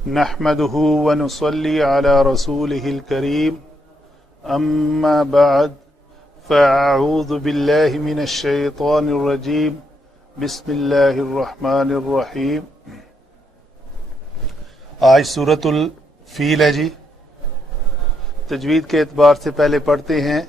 نحمده ونصلي على رسوله الكريم أما بعد فأعوذ بالله من الشيطان الرجيم بسم الله الرحمن الرحيم۔ آج سورۃ الفیل ہے جی۔ تجوید کے اعتبار سے پہلے پڑھتے ہیں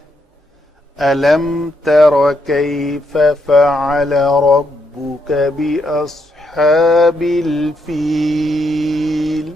أَلَمْ تَرَ كَيْفَ فَعَلَ رَبُّكَ بِأَصْحَابِ الْفِيلِ۔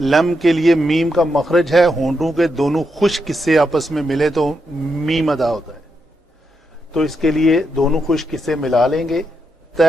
لم کے لیے میم کا مخرج ہے، ہونٹوں کے دونوں خشک قصے آپس میں ملے تو میم ادا ہوتا ہے، تو اس کے لیے دونوں خشک قصے ملا لیں گے۔ ت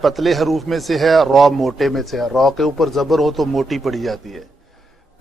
پتلے حروف میں سے ہے، را موٹے میں سے ہے، را کے اوپر زبر ہو تو موٹی پڑی جاتی ہے۔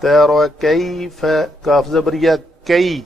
ترى كيف کاف زبریہ کئی،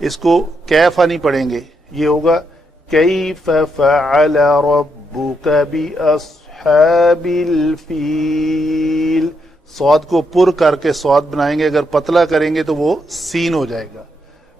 اس کو کیفا نہیں پڑھیں گے، یہ ہوگا كيف فعل ربك بأصحاب الفیل۔ صاد کو پر کر کے صاد بنائیں گے، اگر پتلا کریں گے تو وہ سین ہو جائے گا۔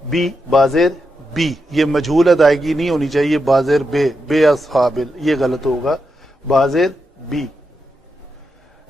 بی بازر بی، یہ مجہول ادائیگی نہیں ہونی چاہیے، بازر بے اصحاب، یہ غلط ہوگا، بازر بی۔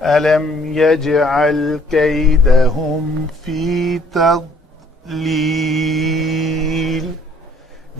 أَلَمْ يَجْعَلْ كَيْدَهُمْ فِي تَضْلِيلٍ۔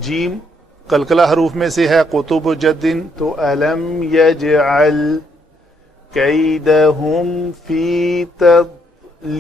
جیم قلقلہ حروف میں سے ہے، قطب و جدن، تو أَلَمْ يَجْعَلْ كَيْدَهُمْ فِي تَضْلِيلٍ،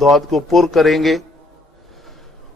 ضاد کو پر کریں گے۔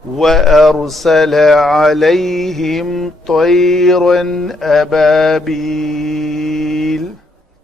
وَأَرْسَلَ عَلَيْهِمْ طَيْرًا أَبَابِيلَ،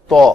تو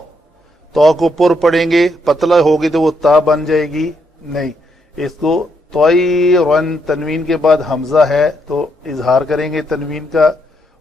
کو پر پڑھیں گے، پتلا ہوگی تو وہ تا بن جائے گی، نہیں، اس کو طیرن تنوین کے بعد حمزہ ہے تو اظہار کریں گے تنوین کا۔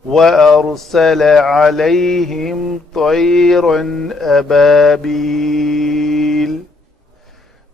وَأَرْسَلَ عَلَيْهِمْ طَيْرًا أَبَابِيلَ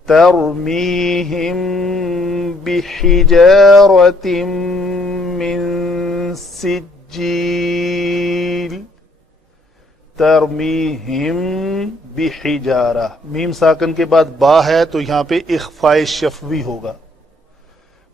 تَرْمِيهِمْ بِحِجَارَةٍ مِّن سِجِّيلٍ۔ ترمیہم بحجارہ، میم ساکن کے بعد با ہے تو یہاں پہ اخفاء شفوی ہوگا۔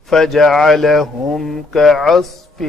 فجعلہم کعصف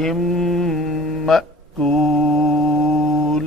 مأکول،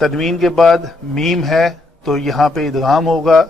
تنوین کے بعد میم ہے تو یہاں پہ ادغام ہوگا،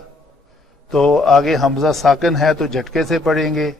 تو آگے حمزہ ساکن ہے تو جھٹکے سے پڑھیں گے،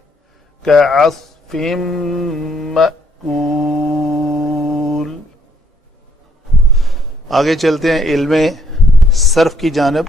کعصف مأکول۔ آگے چلتے ہیں علم صرف کی جانب۔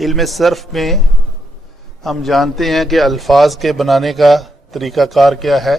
علم صرف میں ہم جانتے ہیں کہ الفاظ کے بنانے کا طریقہ کار کیا ہے۔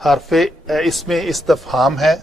حرف اس میں استفہام ہے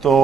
تو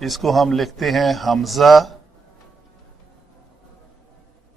اس کو ہم لکھتے ہیں حمزہ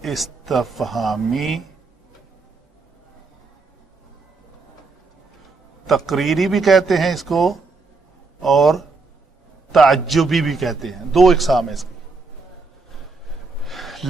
استفہامی، تقریری بھی کہتے ہیں اس کو اور تعجبی بھی کہتے ہیں، دو اقسام ہے اس کی۔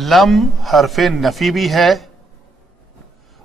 لم حرف نفی بھی ہے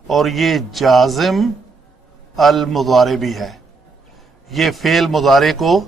اور یہ جازم المضارع بھی ہے، یہ فعل مضارع کو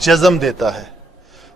جزم دیتا ہے۔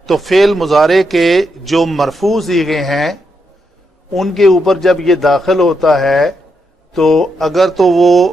تو فعل مضارع کے جو مرفوع صیغے ہیں ان کے اوپر جب یہ داخل ہوتا ہے تو اگر تو وہ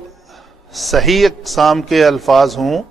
صحیح اقسام کے الفاظ ہوں،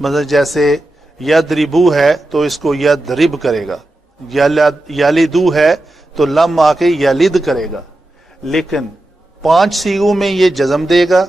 مثلا جیسے یدربو ہے تو اس کو یدرب کرے گا، یلدو ہے تو لم آ کے یلد کرے گا، لیکن 5 صیغوں میں یہ جزم دے گا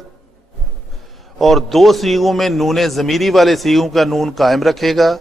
اور 2 صیغوں میں نون ضمیری والے صیغوں کا نون قائم رکھے گا،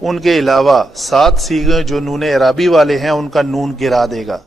ان کے علاوہ 7 صیغے جو نون اعرابی والے ہیں ان کا نون گرا دے گا۔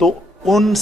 تو ان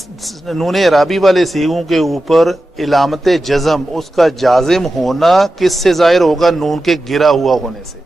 نون اعرابی والے صیغوں کے اوپر علامت جزم، اس کا جازم ہونا کس سے ظاہر ہوگا؟ نون کے گرا ہوا ہونے سے۔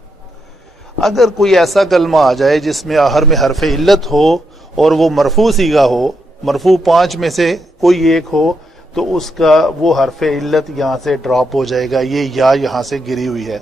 اگر کوئی ایسا کلمہ آ جائے جس میں آخر میں حرف علت ہو اور وہ مرفوع صیغہ ہو، مرفوع 5 میں سے کوئی ایک ہو، تو اس کا وہ حرف علت یہاں سے ڈراپ ہو جائے گا، یہ یا یہاں سے گری ہوئی ہے،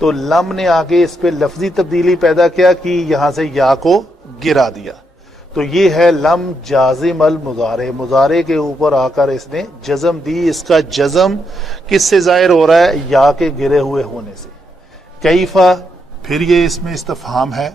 تو لم نے آگے اس پہ لفظی تبدیلی پیدا کیا کہ یہاں سے یا کو گرا دیا، تو یہ ہے لم جازم المضارع، مضارع کے اوپر آ کر اس نے جزم دی۔ اس کا جزم کس سے ظاہر ہو رہا ہے؟ یا کے گرے ہوئے ہونے سے۔ کیفا پھر یہ اس میں استفہام ہے،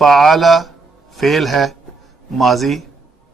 فعل فعل ہے، ماضی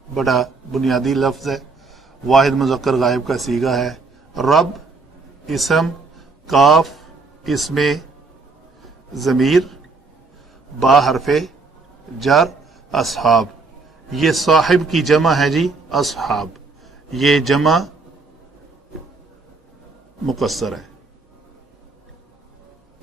بڑا بنیادی لفظ ہے، واحد مذکر غائب کا صیغہ ہے. رب اسم، کاف اسم ضمیر، با حرف جر، اصحاب یہ صاحب کی جمع ہے جی اصحاب، یہ جمع مکسر ہے.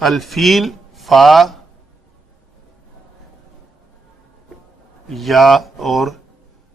الفیل فا یا اور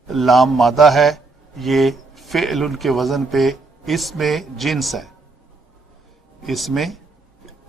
لام مادہ ہے، یہ فعل ان کے وزن پہ اس میں جنس ہے، اس میں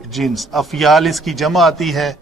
جنس. افیال اس کی جمع آتی ہے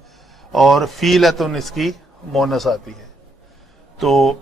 اور فیلتن اس کی مونس آتی ہے. تو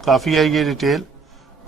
کافی ہے یہ ڈیٹیل.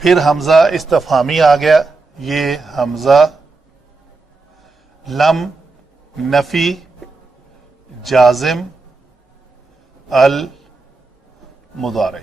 پھر حمزہ استفہامی آ گیا. یہ حمزہ لم، نفی، جازم، المضارع.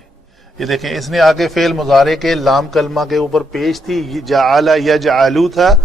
یہ دیکھیں اس نے آگے فعل مضارع کے لام کلمہ کے اوپر پیش تھی، جعل یجعلو تھا،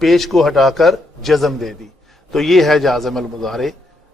پیش کو ہٹا کر جزم دے دی. تو یہ ہے جازم المضارع،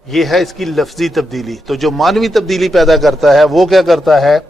یہ ہے اس کی لفظی تبدیلی. تو جو معنوی تبدیلی پیدا کرتا ہے وہ کیا کرتا ہے؟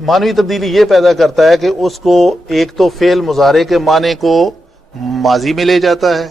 معنوی تبدیلی یہ پیدا کرتا ہے کہ اس کو ایک تو فعل مضارع کے معنی کو ماضی میں لے جاتا ہے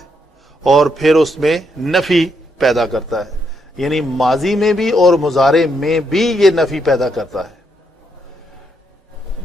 اور پھر اس میں نفی پیدا کرتا ہے، یعنی ماضی میں بھی اور مضارع میں بھی یہ نفی پیدا کرتا ہے.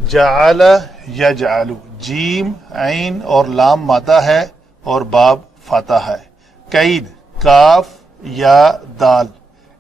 جعل یجعل، جیم عین اور لام مادہ ہے اور باب فاتح ہے. قید، کاف یا دال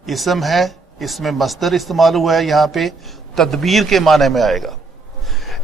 اسم ہے، اس میں مصدر استعمال ہوا ہے، یہاں پہ تدبیر کے معنی میں آئے گا.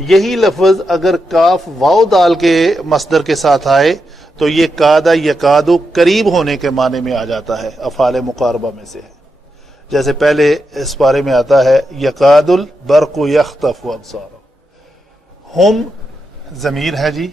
یہی لفظ اگر کاف واو دال کے مصدر کے ساتھ آئے تو یہ کادا یکادو قریب ہونے کے معنی میں آ جاتا ہے، افعال مقاربہ میں سے ہے. جیسے پہلے اس بارے میں آتا ہے یکاد البرق یخطف ابصارهم. ہم ضمیر ہے جی،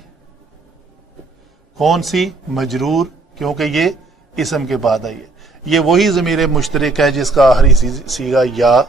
کون سی؟ مجرور، کیونکہ یہ اسم کے بعد آئی ہے. یہ وہی ضمیر مشترک ہے جس کا آخری صیغہ یا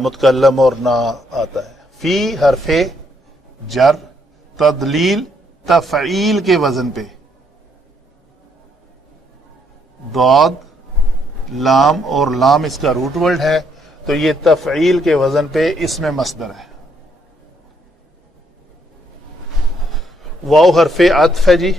متکلم اور نا آتا ہے. فی حرف جر، تدلیل تفعیل کے وزن پہ، ضاد لام اور لام اس کا روٹ ورڈ ہے تو یہ تفعیل کے وزن پہ اس میں مصدر ہے. واو حرف عطف ہے جی.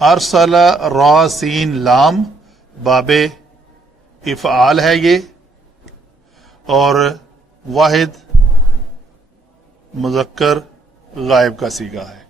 ارسل را سین لام باب افعال ہے یہ، اور واحد مذکر غائب کا صیغہ ہے.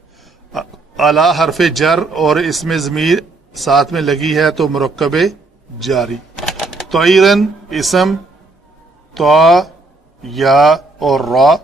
اعلی حرف جر اور اس میں ضمیر ساتھ میں لگی ہے تو مرکب جاری. طیرن اسم، طا یا اور را،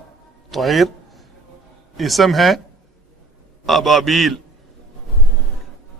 طیر اسم ہے. ابابیل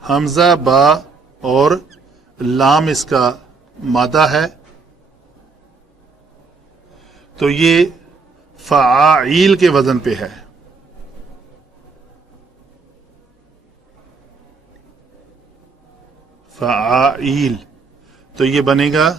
حمزہ با اور لام اس کا مادہ ہے تو یہ فعائل کے وزن پہ ہے. فعائل تو یہ بنے گا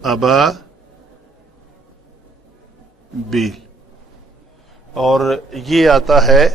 ابا بیل، اور یہ آتا ہے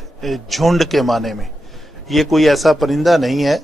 جھنڈ کے معنی میں. یہ کوئی ایسا پرندہ نہیں ہے،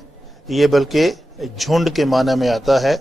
یہ بلکہ جھنڈ کے معنی میں آتا ہے.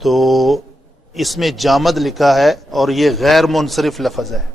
تو اس میں جامد لکھا ہے اور یہ غیر منصرف لفظ ہے،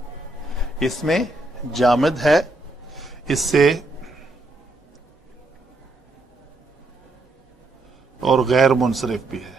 اس میں جامد ہے، اس سے اور غیر منصرف بھی ہے.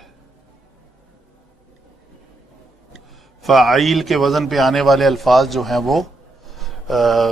فاعیل کے وزن پہ آنے والے الفاظ جو ہیں وہ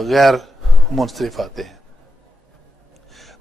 غیر منصرف آتے ہیں.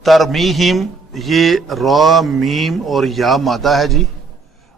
ترمیہم یہ را میم اور یا مادہ ہے جی.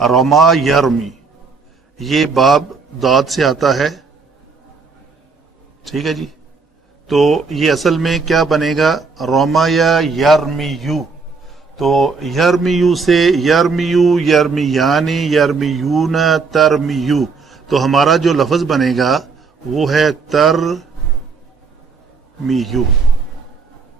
رما یرمی یہ باب داد سے آتا ہے، ٹھیک ہے جی. تو یہ اصل میں کیا بنے گا؟ روما یا یرمیو. تو یرمیو سے یرمیو، یرمیانی، یرمیون، ترمیو. تو ہمارا جو لفظ بنے گا وہ ہے ترمیو،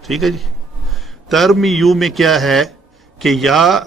ٹھیک ہے جی. ترمیو میں کیا ہے کہ یا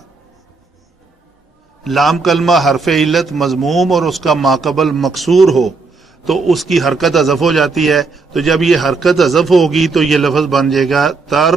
لام کلمہ حرف علت مضموم اور اس کا ماقبل مکسور ہو تو اس کی حرکت حذف ہو جاتی ہے. تو جب یہ حرکت حذف ہوگی تو یہ لفظ بن جائے گا تر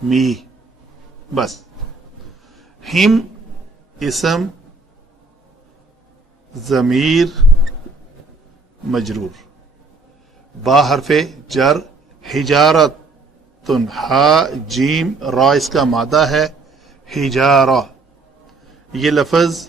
می. بس. ہم اسم ضمیر مجرور، با حرف جر، حجارتن ہا جیم را اس کا مادہ ہے، حجارہ یہ لفظ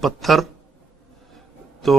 پتھر، تو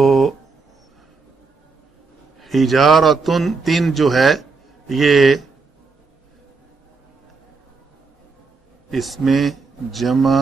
حجارتن تین جو ہے یہ اس میں جمع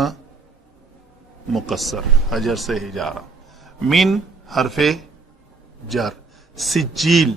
مقصر حجر سے حجارہ، من حرف جر، سجیل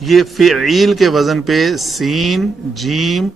یہ فعیل کے وزن پہ سین جیم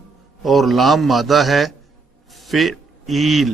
اور لام مادہ ہے، فعیل،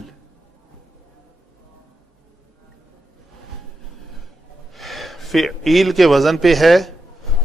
فعیل کے وزن پہ ہے،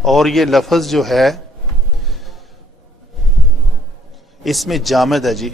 اور یہ لفظ جو ہے اس میں جامد ہے جی،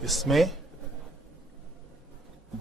اس میں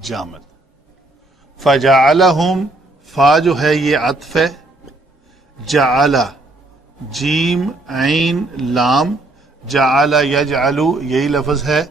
جامد، فجعلہم فا جو ہے یہ عطف ہے، جعل جیم عین لام، جعل یجعل یہی لفظ ہے،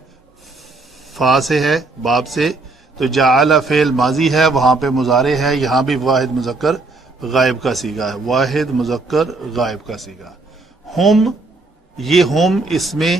فا سے ہے باب سے، تو جعل فعل ماضی ہے، وہاں پہ مضارع ہے، یہاں بھی واحد مذکر غائب کا صیغہ ہے، واحد مذکر غائب کا صیغہ، ہم یہ ہم اس میں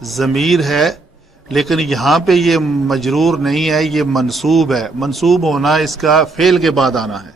ضمیر ہے، لیکن یہاں پہ یہ مجرور نہیں ہے، یہ منصوب ہے، منصوب ہونا اس کا فعل کے بعد آنا ہے،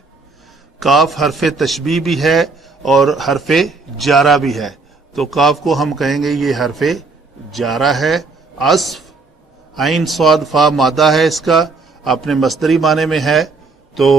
کاف حرف تشبیہ بھی ہے اور حرف جارہ بھی ہے، تو کاف کو ہم کہیں گے یہ حرف جارہ ہے، عصف عین صاد فا مادہ ہے اس کا، اپنے مصدری معنی میں ہے، تو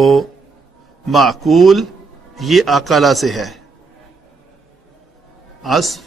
معقول یہ اکلا سے ہے، عصف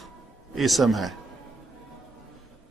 اسم ہے،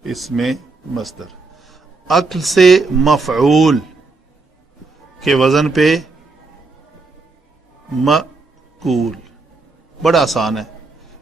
اس میں مصدر، عقل سے مفعول کے وزن پہ مأکول، بڑا آسان ہے،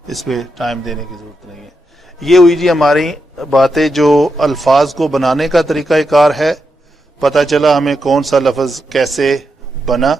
اس پہ ٹائم دینے کی ضرورت نہیں ہے۔ یہ ہوئی جی ہماری باتیں جو الفاظ کو بنانے کا طریقہ کار ہے، پتہ چلا ہمیں کون سا لفظ کیسے بنا،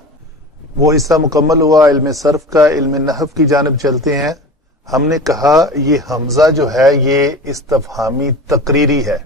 وہ حصہ مکمل ہوا علم صرف کا۔ علم نحو کی جانب چلتے ہیں۔ ہم نے کہا یہ حمزہ جو ہے یہ استفہامی تقریری ہے۔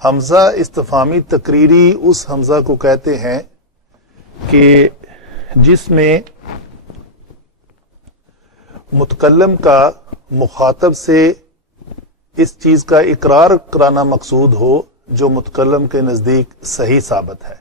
حمزہ استفہامی تقریری اس حمزہ کو کہتے ہیں کہ جس میں متکلم کا مخاطب سے اس چیز کا اقرار کرانا مقصود ہو جو متکلم کے نزدیک صحیح ثابت ہے۔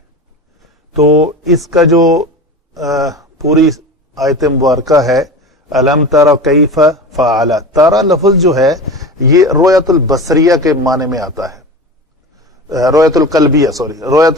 تو اس کا جو پوری آیت مبارکہ ہے، الم تر کیف فعل، تارا لفظ جو ہے یہ رویت البصریہ کے معنی میں آتا ہے، رویت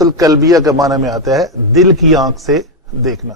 القلبیہ کے معنی میں آتا ہے، دل کی آنکھ سے دیکھنا۔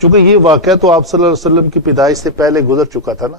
چونکہ یہ واقعہ تو آپ صلی اللہ علیہ وسلم کی پیدائش سے پہلے گزر چکا تھا نا،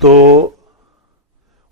تو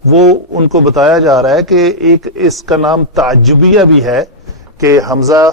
وہ ان کو بتایا جا رہا ہے کہ ایک اس کا نام تعجبیہ بھی ہے کہ حمزہ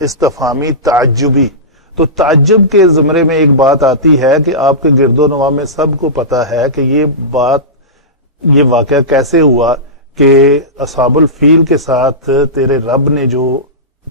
استفہامی تعجبی۔ تو تعجب کے زمرے میں ایک بات آتی ہے کہ آپ کے گرد و نواح میں سب کو پتا ہے کہ یہ واقعہ کیسے ہوا کہ اصحاب الفیل کے ساتھ تیرے رب نے جو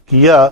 کیا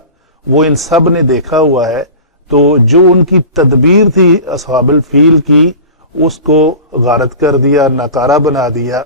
وہ ان سب نے دیکھا ہوا ہے۔ تو جو ان کی تدبیر تھی اصحاب الفیل کی، اس کو غارت کر دیا، ناکارہ بنا دیا۔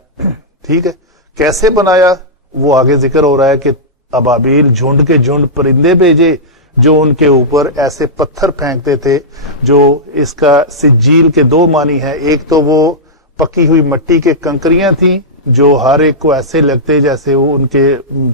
ٹھیک ہے، کیسے بنایا وہ آگے ذکر ہو رہا ہے کہ ابابیل جھنڈ کے جھنڈ پرندے بھیجے جو ان کے اوپر ایسے پتھر پھینکتے تھے۔ جو اس کا سجیل کے دو معنی ہیں، ایک تو وہ پکی ہوئی مٹی کے کنکریاں تھیں جو ہر ایک کو ایسے لگتے جیسے وہ ان کے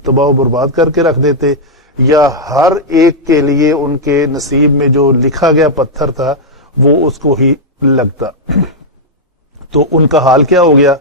تباہ و برباد کر کے رکھ دیتے، یا ہر ایک کے لیے ان کے نصیب میں جو لکھا گیا پتھر تھا وہ اس کو ہی لگتا۔ تو ان کا حال کیا ہو گیا،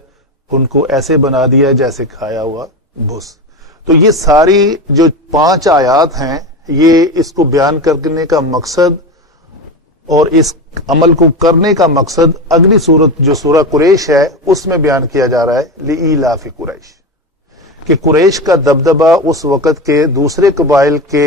ان کو ایسے بنا دیا جیسے کھایا ہوا بھس۔ تو یہ ساری جو 5 آیات ہیں یہ اس کو بیان کرنے کا مقصد اور اس عمل کو کرنے کا مقصد اگلی صورت جو سورہ قریش ہے اس میں بیان کیا جا رہا ہے، لإیلاف قریش، کہ قریش کا دبدبہ اس وقت کے دوسرے قبائل کے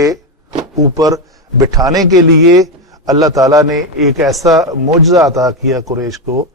اوپر بٹھانے کے لیے اللہ تعالیٰ نے ایک ایسا معجزہ عطا کیا قریش کو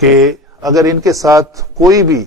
کہ اگر ان کے ساتھ کوئی بھی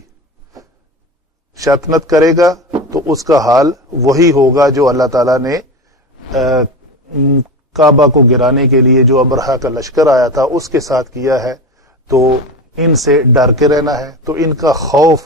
شطنت کرے گا تو اس کا حال وہی ہوگا جو اللہ تعالیٰ نے کعبہ کو گرانے کے لیے جو ابرہہ کا لشکر آیا تھا اس کے ساتھ کیا ہے۔ تو ان سے ڈر کے رہنا ہے۔ تو ان کا خوف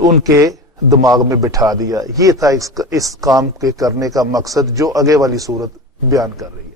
ان کے دماغ میں بٹھا دیا. یہ تھا اس کام کے کرنے کا مقصد جو آگے والی صورت بیان کر رہی ہے.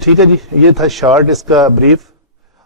ٹھیک ہے جی, یہ تھا شارٹ اس کا بریف.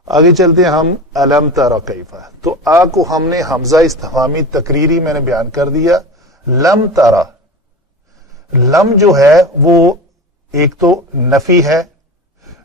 آگے چلتے ہیں ہم الم ترى کیف. تو آ کو ہم نے حمزہ استفہامی تقریری میں نے بیان کر دیا. لم ترى, لم جو ہے وہ ایک تو نفی ہے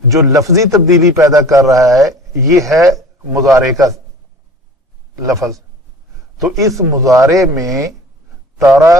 جو لفظی تبدیلی پیدا کر رہا ہے, یہ ہے مضارع کا لفظ. تو اس مضارع میں تارا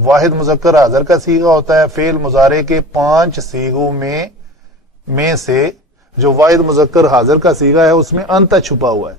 واحد مذکر حاضر کا صیغہ ہوتا ہے. فعل مضارع کے 5 صیغوں میں سے جو واحد مذکر حاضر کا صیغہ ہے اس میں انت چھپا ہوا ہے.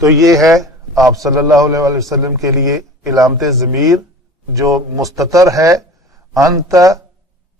تو یہ ہے آپ صلی اللہ علیہ وآلہ وسلم کے لیے علامت ضمیر جو مستتر ہے انت,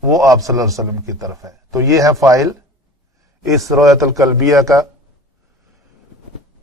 وہ آپ صلی اللہ علیہ وسلم کی طرف ہے. تو یہ ہے فاعل اس رویت القلبیہ کا.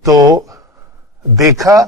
تو دیکھا,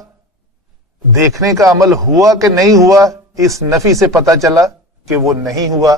دیکھنے کا عمل ہوا کہ نہیں ہوا, اس نفی سے پتہ چلا کہ وہ نہیں ہوا.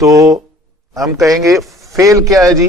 تو ہم کہیں گے فعل کیا ہے جی,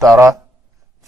تارا.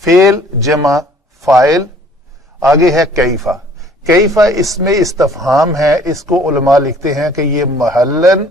فعل جمع فاعل. آگے ہے کیفا. کیفا اس میں استفہام ہے, اس کو علماء لکھتے ہیں کہ یہ محلن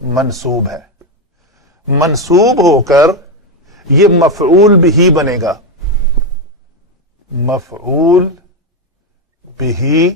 منصوب ہے. منصوب ہو کر یہ مفعول بھی بنے گا. مفعول بھی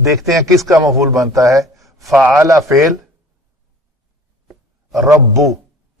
دیکھتے ہیں کس کا مفعول بنتا ہے. فعل فعل, ربو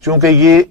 چونکہ یہ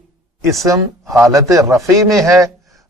اسم حالت رفع میں ہے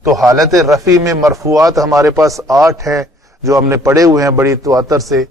تو حالت رفع میں مرفوعات ہمارے پاس 8 ہیں جو ہم نے پڑھے ہوئے ہیں بڑی تواتر سے.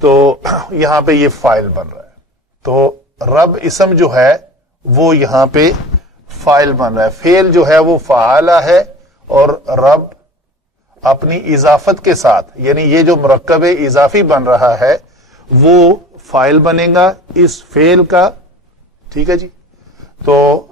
تو یہاں پہ یہ فاعل بن رہا ہے. تو رب اسم جو ہے وہ یہاں پہ فاعل بن رہا ہے. فعل جو ہے وہ فعالہ ہے اور رب اپنی اضافت کے ساتھ, یعنی یہ جو مرکب اضافی بن رہا ہے وہ فاعل بنے گا اس فعل کا. ٹھیک ہے جی. تو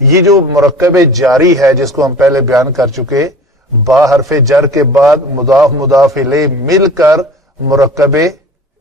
یہ جو مرکب جاری ہے جس کو ہم پہلے بیان کر چکے, با حرف جر کے بعد مضاف مضاف الیہ مل کر مرکب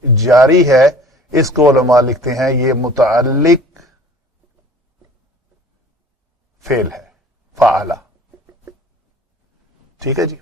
جاری ہے, اس کو علماء لکھتے ہیں یہ متعلق فعل ہے فعلا. ٹھیک ہے جی.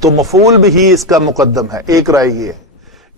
تو مفعول بھی اس کا مقدم ہے. ایک رائے یہ ہے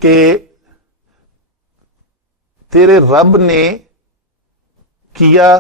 کہ تیرے رب نے کیا,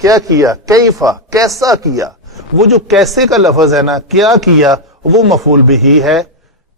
کیا کیا, کیفا کیسا کیا. وہ جو کیسے کا لفظ ہے نا, کیا کیا, وہ مفعول بھی ہے.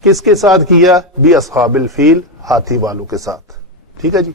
کس کے ساتھ کیا؟ بھی اصحاب الفیل, ہاتھی والوں کے ساتھ. ٹھیک ہے جی.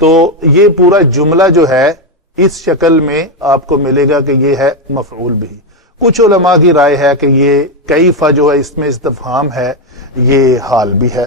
تو یہ پورا جملہ جو ہے اس شکل میں آپ کو ملے گا کہ یہ ہے مفعول بھی. کچھ علماء کی رائے ہے کہ یہ کیفا جو ہے اس میں استفہام ہے یہ حال بھی ہے.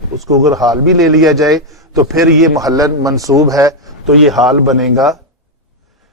اس کو اگر حال بھی لے لیا جائے تو پھر یہ محلن منصوب ہے, تو یہ حال بنے گا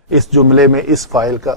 اس جملے میں اس فاعل کا.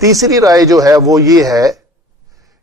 تیسری رائے جو ہے وہ یہ ہے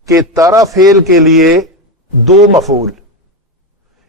کہ تارا فعل کے لیے 2 مفعول,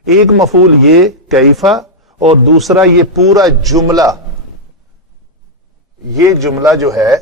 ایک مفعول یہ کیفا اور دوسرا یہ پورا جملہ. یہ جملہ جو ہے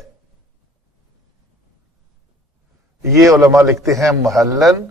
یہ علماء لکھتے ہیں محلن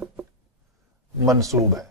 منصوب ہے.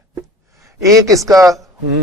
ایک اس کا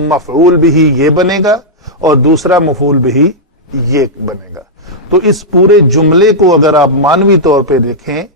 مفعول بھی یہ بنے گا اور دوسرا مفعول بھی یہ بنے گا. تو اس پورے جملے کو اگر آپ معنوی طور پہ دیکھیں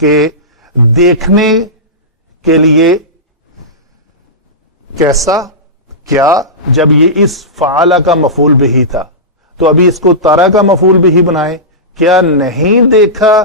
کہ دیکھنے کے لیے کیسا, کیا, جب یہ اس فعالہ کا مفعول بھی تھا تو ابھی اس کو تارا کا مفعول بھی بنائیں. کیا نہیں دیکھا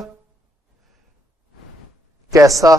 کیسا,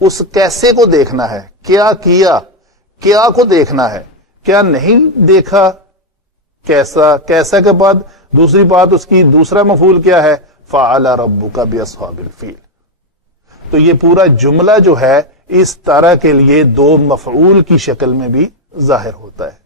اس کیسے کو دیکھنا ہے. کیا کیا, کیا کو دیکھنا ہے. کیا نہیں دیکھا کیسا, کیسا کے بعد دوسری بات اس کی دوسرا مفعول کیا ہے, فعل ربک باصحاب الفیل. تو یہ پورا جملہ جو ہے اس طرح کے لیے 2 مفعول کی شکل میں بھی ظاہر ہوتا ہے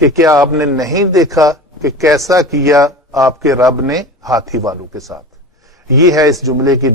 کہ کیا آپ نے نہیں دیکھا کہ کیسا کیا آپ کے رب نے ہاتھی والوں کے ساتھ. یہ ہے اس جملے کی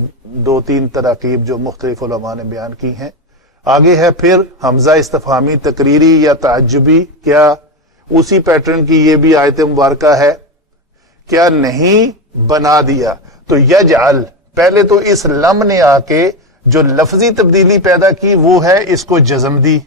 2-3 تراکیب جو مختلف علماء نے بیان کی ہیں. آگے ہے پھر حمزہ استفہامی تقریری یا تعجبی. کیا اسی پیٹرن کی یہ بھی آیت مبارکہ ہے. کیا نہیں بنا دیا. تو یجعل, پہلے تو اس لم نے آ کے جو لفظی تبدیلی پیدا کی وہ ہے اس کو جزم دی.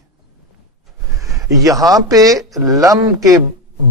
یہاں پہ لم کے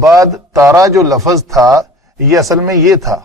بعد تارا جو لفظ تھا یہ اصل میں یہ تھا,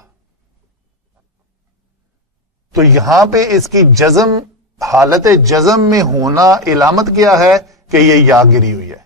تو یہاں پہ اس کی جزم حالت جزم میں ہونا علامت کیا ہے کہ یہ یا گری ہوئی ہے,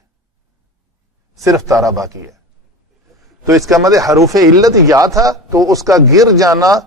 صرف تارا باقی ہے. تو اس کا مطلب حروف علت یا تھا تو اس کا گر جانا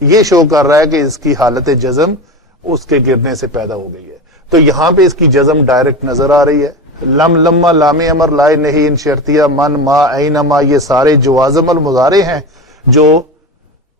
یہ شو کر رہا ہے کہ اس کی حالت جزم اس کے گرنے سے پیدا ہو گئی ہے. تو یہاں پہ اس کی جزم ڈائریکٹ نظر آ رہی ہے. لم لما لام امر لائے نہیں ان شرطیہ من ما عین ما, یہ سارے جوازم المضارع ہیں جو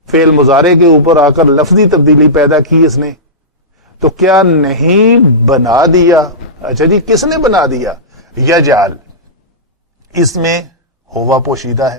فعل مضارع کے اوپر آ کر لفظی تبدیلی پیدا کی اس نے. تو کیا نہیں بنا دیا؟ اچھا جی, کس نے بنا دیا؟ یجعل, اس میں ہوا پوشیدہ ہے,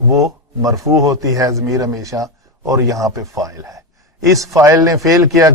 وہ مرفوع ہوتی ہے ضمیر ہمیشہ, اور یہاں پہ فاعل ہے. اس فاعل نے فعل کیا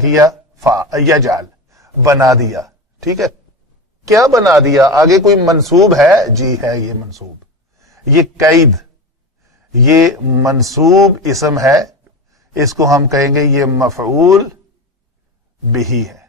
یجعل, بنا دیا. ٹھیک ہے, کیا بنا دیا؟ آگے کوئی منصوب ہے؟ جی ہے یہ منصوب. یہ قید, یہ منصوب اسم ہے, اس کو ہم کہیں گے یہ مفعول بہی ہے.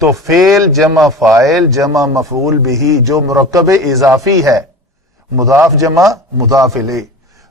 تو فعل جمع فاعل جمع مفعول بہی جو مرکب اضافی ہے, مضاف جمع مضاف الیہ,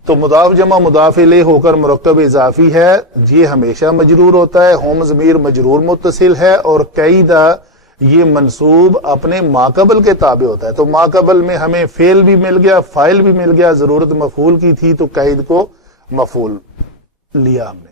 تو مضاف جمع مضاف الیہ ہو کر مرکب اضافی ہے, یہ ہمیشہ مجرور ہوتا ہے. ہم ضمیر مجرور متصل ہے, اور قیدہ یہ منصوب اپنے ماقبل کے تابع ہوتا ہے. تو ماقبل میں ہمیں فعل بھی مل گیا, فاعل بھی مل گیا, ضرورت مفعول کی تھی تو قید کو مفعول لیا ہم نے.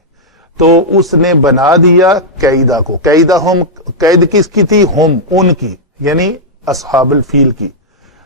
تو اس نے بنا دیا قیدہ کو. قیدہ ہم, قید کس کی تھی؟ ہم, ان کی, یعنی اصحاب الفیل کی.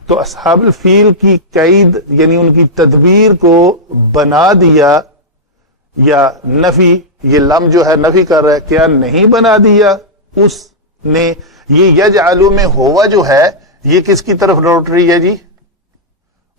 تو اصحاب الفیل کی قید یعنی ان کی تدبیر کو بنا دیا, یا نفی, یہ لم جو ہے نفی کر رہا ہے, کیا نہیں بنا دیا اس نے. یہ یجعلو میں ہوا جو ہے یہ کس کی طرف لوٹ رہی ہے جی؟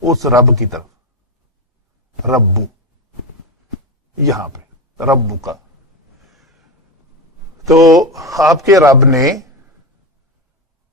اس رب کی طرف. ربو, یہاں پہ ربو کا. تو آپ کے رب نے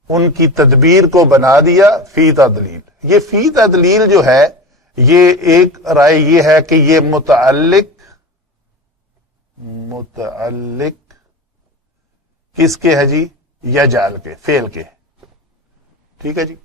ان کی تدبیر کو بنا دیا فی تدلیل. یہ فی تدلیل جو ہے یہ ایک رائے یہ ہے کہ یہ متعلق کس کے ہے جی؟ یجعل کے, فعل کے. ٹھیک ہے جی.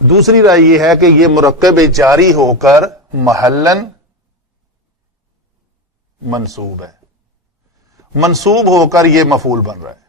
دوسری رائے یہ ہے کہ یہ مرکب جاری ہو کر محلن منصوب ہے, منصوب ہو کر یہ مفعول بن رہا ہے.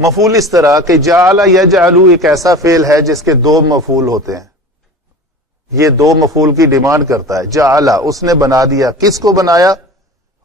مفعول اس طرح کہ جعل یجعلو ایک ایسا فعل ہے جس کے دو مفعول ہوتے ہیں, یہ دو مفعول کی ڈیمانڈ کرتا ہے. جعل, اس نے بنا دیا, کس کو بنایا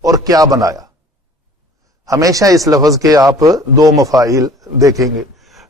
اور کیا بنایا؟ ہمیشہ اس لفظ کے آپ دو مفاعل دیکھیں گے.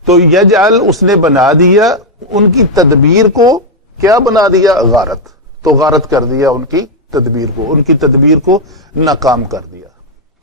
تو یجعل اس نے بنا دیا ان کی تدبیر کو, کیا بنا دیا؟ غارت. تو غارت کر دیا ان کی تدبیر کو, ان کی تدبیر کو ناکام کر دیا.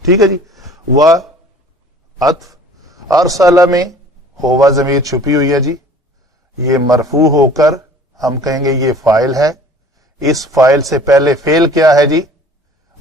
ٹھیک ہے جی. عطف ارسلہ میں ہوا ضمیر چھپی ہوئی ہے جی, یہ مرفوع ہو کر ہم کہیں گے یہ فاعل ہے. اس فاعل سے پہلے فعل کیا ہے جی؟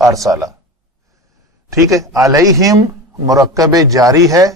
ارسلہ. ٹھیک ہے. علیہم مرکب جاری ہے,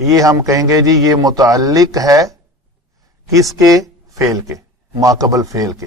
یہ ہم کہیں گے جی یہ متعلق ہے کس کے؟ فعل کے, ماقبل فعل کے.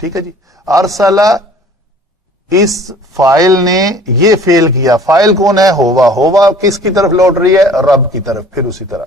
ٹھیک ہے جی. ارسلہ, اس فائل نے یہ فعل کیا. فائل کون ہے؟ ہوا. ہوا کس کی طرف لوٹ رہی ہے؟ رب کی طرف. پھر اسی طرح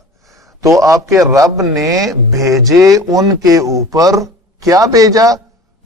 تو آپ کے رب نے بھیجے ان کے اوپر, کیا بھیجا؟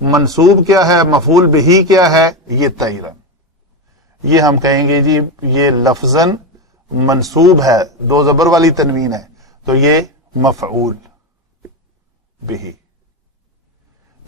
منصوب کیا ہے؟ مفعول بہی کیا ہے؟ یہ طیرن. یہ ہم کہیں گے جی یہ لفظاً منصوب ہے, دو زبر والی تنوین ہے, تو یہ مفعول بہی.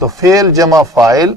تو فعل جمع فاعل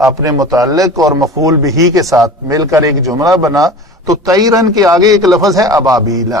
اپنے متعلق اور مفعول بہی کے ساتھ مل کر ایک جملہ بنا. تو طیرن کے آگے ایک لفظ ہے ابابیلا,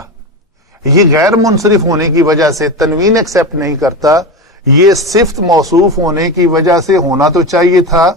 یہ غیر منصرف ہونے کی وجہ سے تنوین ایکسپٹ نہیں کرتا. یہ صفت موصوف ہونے کی وجہ سے ہونا تو چاہیے تھا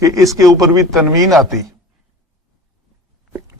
کہ اس کے اوپر بھی تنوین آتی,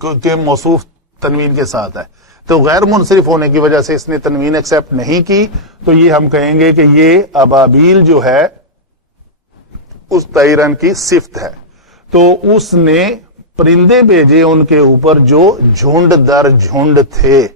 کیونکہ موصوف تنوین کے ساتھ ہے. تو غیر منصرف ہونے کی وجہ سے اس نے تنوین ایکسپٹ نہیں کی, تو یہ ہم کہیں گے کہ یہ ابابیل جو ہے اس طیرن کی صفت ہے. تو اس نے پرندے بھیجے ان کے اوپر جو جھنڈ در جھنڈ تھے.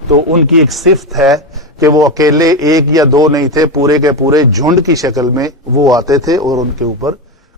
تو ان کی ایک صفت ہے کہ وہ اکیلے ایک یا دو نہیں تھے, پورے کے پورے جھنڈ کی شکل میں وہ آتے تھے اور ان کے اوپر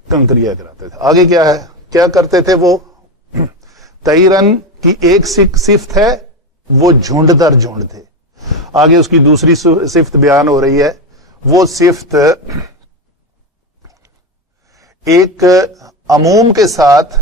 کنکریاں کراتے تھے. آگے کیا ہے, کیا کرتے تھے وہ؟ طیرن کی ایک صفت ہے وہ جھنڈ در جھنڈ تھے. آگے اس کی دوسری صفت بیان ہو رہی ہے, وہ صفت ایک عموم کے ساتھ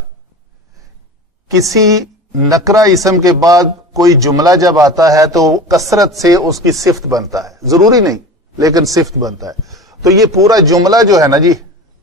کسی نکرہ اسم کے بعد کوئی جملہ جب آتا ہے تو کثرت سے اس کی صفت بنتا ہے، ضروری نہیں لیکن صفت بنتا ہے. تو یہ پورا جملہ جو ہے نا جی،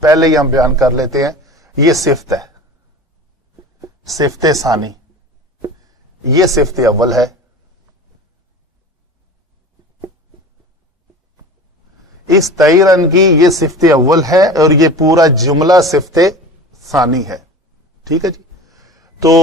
پہلے ہی ہم بیان کر لیتے ہیں، یہ صفت ہے، صفت ثانی. یہ صفت اول ہے. اس تیرن کی یہ صفت اول ہے اور یہ پورا جملہ صفت ثانی ہے. ٹھیک ہے جی. تو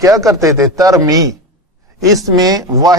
کیا کرتے تھے؟ ترمی، اس میں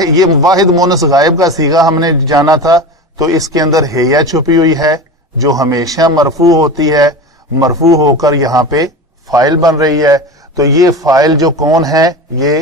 یہ واحد مونس غائب کا صیغہ ہم نے جانا تھا، تو اس کے اندر ہیا چھپی ہوئی ہے جو ہمیشہ مرفوع ہوتی ہے، مرفوع ہو کر یہاں پہ فائل بن رہی ہے. تو یہ فائل جو کون ہے؟ یہ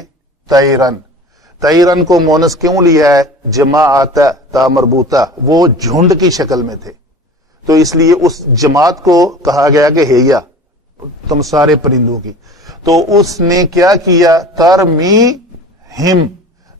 تیرن. تیرن کو مونس کیوں لیا ہے؟ جماعت تا مربوطہ، وہ جھنڈ کی شکل میں تھے، تو اس لیے اس جماعت کو کہا گیا کہ ہیا، تم سارے پرندوں کی. تو اس نے کیا کیا؟ ترمی ہم،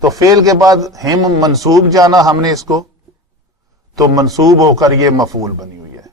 تو فعل کے بعد ہم منصوب جانا ہم نے اس کو، تو منصوب ہو کر یہ مفعول بنی ہوئی ہے.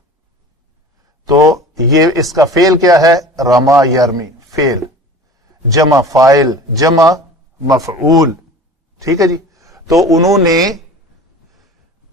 تو یہ اس کا فعل کیا ہے؟ رما یرمی، فعل جمع فائل جمع مفعول. ٹھیک ہے جی. تو انہوں نے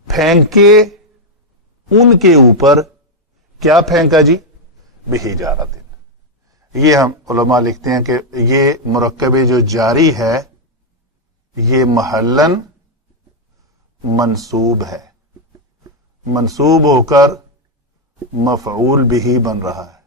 پھینکے ان کے اوپر، کیا پھینکا جی؟ بحجارت. یہ ہم علماء لکھتے ہیں کہ یہ مرکب جو جاری ہے یہ محلن منصوب ہے، منصوب ہو کر مفعول بھی بن رہا ہے.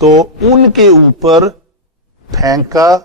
تو ان کے اوپر پھینکا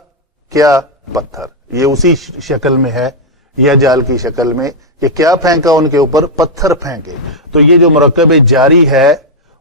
کیا؟ پتھر. یہ اسی شکل میں ہے یا جال کی شکل میں کہ کیا پھینکا ان کے اوپر؟ پتھر پھینکے. تو یہ جو مرکب جاری ہے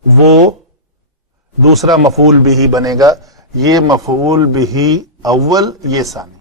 وہ دوسرا مفعول بھی بنے گا. یہ مفعول بھی اول، یہ ثانی.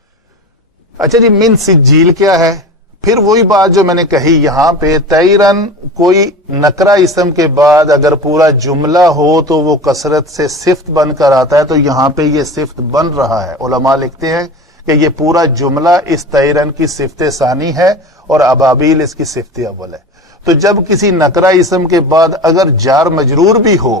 اچھا جی، من سجیل کیا ہے؟ پھر وہی بات جو میں نے کہی یہاں پہ، تیرن کوئی نکرہ اسم کے بعد اگر پورا جملہ ہو تو وہ کثرت سے صفت بن کر آتا ہے. تو یہاں پہ یہ صفت بن رہا ہے. علماء لکھتے ہیں کہ یہ پورا جملہ اس تیرن کی صفت ثانی ہے اور ابابیل اس کی صفت اول ہے. تو جب کسی نکرہ اسم کے بعد اگر جار مجرور بھی ہو،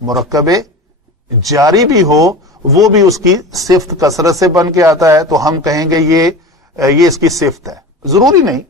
مرکب جاری بھی ہو، وہ بھی اس کی صفت کثرت سے بن کے آتا ہے، تو ہم کہیں گے یہ اس کی صفت ہے. ضروری نہیں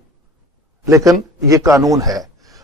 لیکن یہ قانون ہے.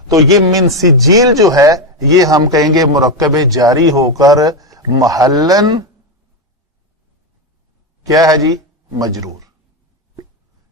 تو یہ من سجیل جو ہے یہ ہم کہیں گے مرکب جاری ہو کر محلن کیا ہے جی؟ مجرور.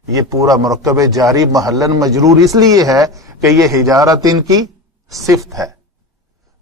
یہ پورا مرکب جاری محلن مجرور اس لیے ہے کہ یہ حجارت ان کی صفت ہے.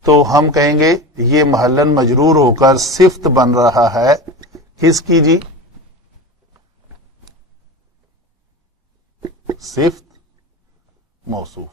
تو ہم کہیں گے یہ محلن مجرور ہو کر صفت بن رہا ہے. کس کی جی؟ صفت موصوف.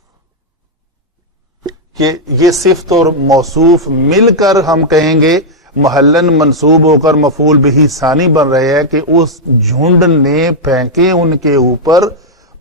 کہ یہ صفت اور موصوف مل کر ہم کہیں گے محلن منصوب ہو کر مفعول بھی ثانی بن رہے ہیں کہ اس جھنڈ نے پھینکے ان کے اوپر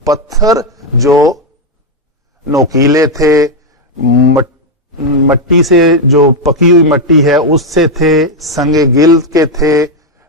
پتھر جو نوکیلے تھے، مٹی سے جو پکی ہوئی مٹی ہے اس سے تھے، سنگ گل کے تھے،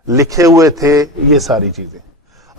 لکھے ہوئے تھے، یہ ساری چیزیں.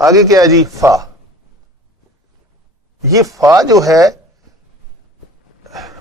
آگے کیا ہے جی؟ فا. یہ فا جو ہے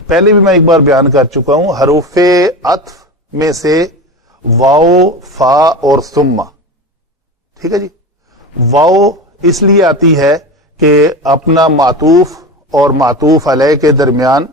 پہلے بھی میں ایک بار بیان کر چکا ہوں، حروف عطف میں سے واو، فا اور ثم. ٹھیک ہے جی. واو اس لیے آتی ہے کہ اپنا معطوف اور معطوف علیہ کے درمیان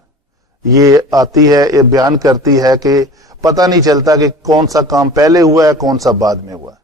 یہ آتی ہے، یہ بیان کرتی ہے کہ پتہ نہیں چلتا کہ کون سا کام پہلے ہوا ہے کون سا بعد میں ہوا ہے.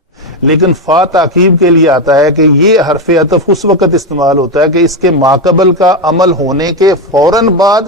لیکن فا تاکیب کے لیے آتا ہے کہ یہ حرف عطف اس وقت استعمال ہوتا ہے کہ اس کے ماقبل کا عمل ہونے کے فوراً بعد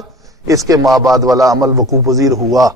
اس کے ما بعد والا عمل وقوع پذیر ہوا.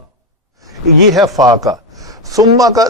یہ ہے فا کا.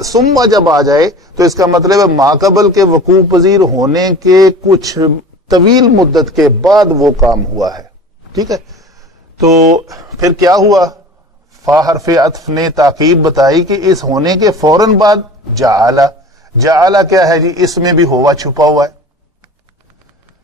ثم جب آ جائے تو اس کا مطلب ہے ماقبل کے وقوع پذیر ہونے کے کچھ طویل مدت کے بعد وہ کام ہوا ہے. ٹھیک ہے. تو پھر کیا ہوا؟ فا حرف عطف نے تاکیب بتائی کہ اس ہونے کے فوراً بعد جعل. جعل کیا ہے جی؟ اس میں بھی ہوا چھپا ہوا ہے،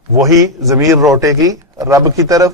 وہی ضمیر روٹے کی رب کی طرف،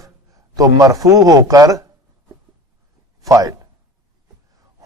تو مرفوع ہو کر فائل.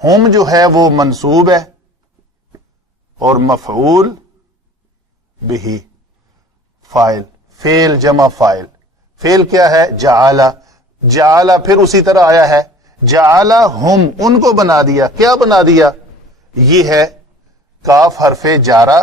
ہم جو ہے وہ منصوب ہے اور مفعول بھی فائل. فعل جمع فائل. فعل کیا ہے؟ جعل. جعل پھر اسی طرح آیا ہے جعلہم ان کو بنا دیا. کیا بنا دیا؟ یہ ہے کاف حرف جارہ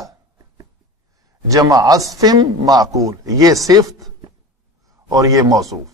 جمع عصف معقول، یہ صفت اور یہ موصوف.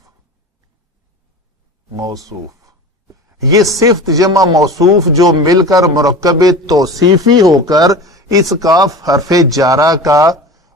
یہ صفت جمع موصوف جو مل کر مرکب توصیفی ہو کر اس کاف حرف جارہ کا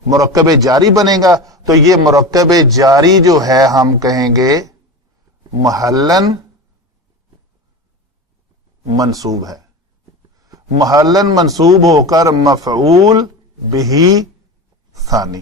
مرکب جاری بنے گا. تو یہ مرکب جاری جو ہے ہم کہیں گے محلن منصوب ہے. محلن منصوب ہو کر مفعول بہ ثانی،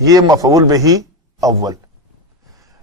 یہ مفعول بہ اول.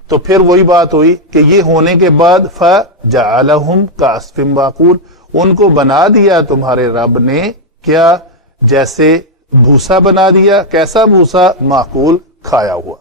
تو پھر وہی بات ہوئی کہ یہ ہونے کے بعد فجعلہم کعصف معقول، ان کو بنا دیا تمہارے رب نے کیا؟ جیسے بھوسا بنا دیا. کیسا بھوسا؟ معقول، کھایا ہوا.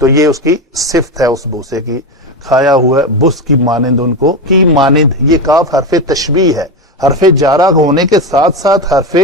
تو یہ اس کی صفت ہے، اس بھوسے کی، کھایا ہوا بس کی مانند، ان کو کی مانند. یہ کاف حرف تشبیہ ہے، حرف جارہ ہونے کے ساتھ ساتھ حرف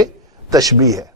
تشبیہ ہے.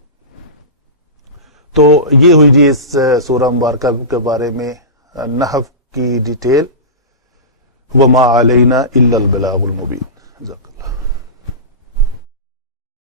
تو یہ ہوئی جی اس سورہ مبارکہ کے بارے میں نحو کی ڈیٹیل. وما علینا الا البلاغ المبین.